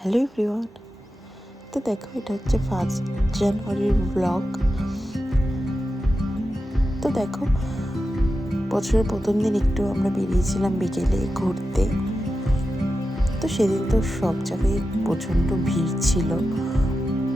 Hello everyone. তো দেখো, এটা হচ্ছে 1 জানুয়ারির ব্লগ। তো দেখো, বছরের প্রথম দিন একটু আমরা বেরিয়েছিলাম বিকেলে ঘুরতে। তো সেদিন তো সব জায়গায় প্রচণ্ড ভিড় ছিল,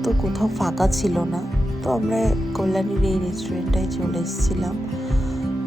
তো কোথাও ফাঁকা ছিল না। তো আমরা কল্যাণীর এই রেস্টুরেন্টটায় চলে এসেছিলাম।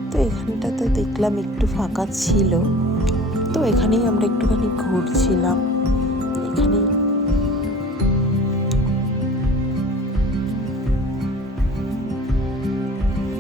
তো এখানটা তো দেখলাম একটু ফাঁকা ছিল, তো এখানেই আমরা একটুখানি ঘুরছিলাম। এখানেই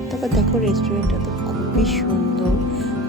তারপর দেখো, রেস্টুরেন্টটা তো খুবই সুন্দর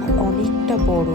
আর অনেকটা বড়।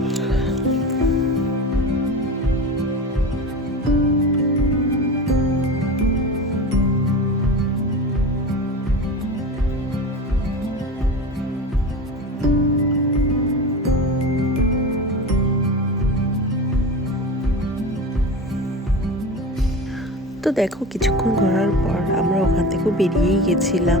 তো দেখো, কিছুক্ষণ ঘোরার পর আমরা ওখান থেকেও বেরিয়েই গেছিলাম।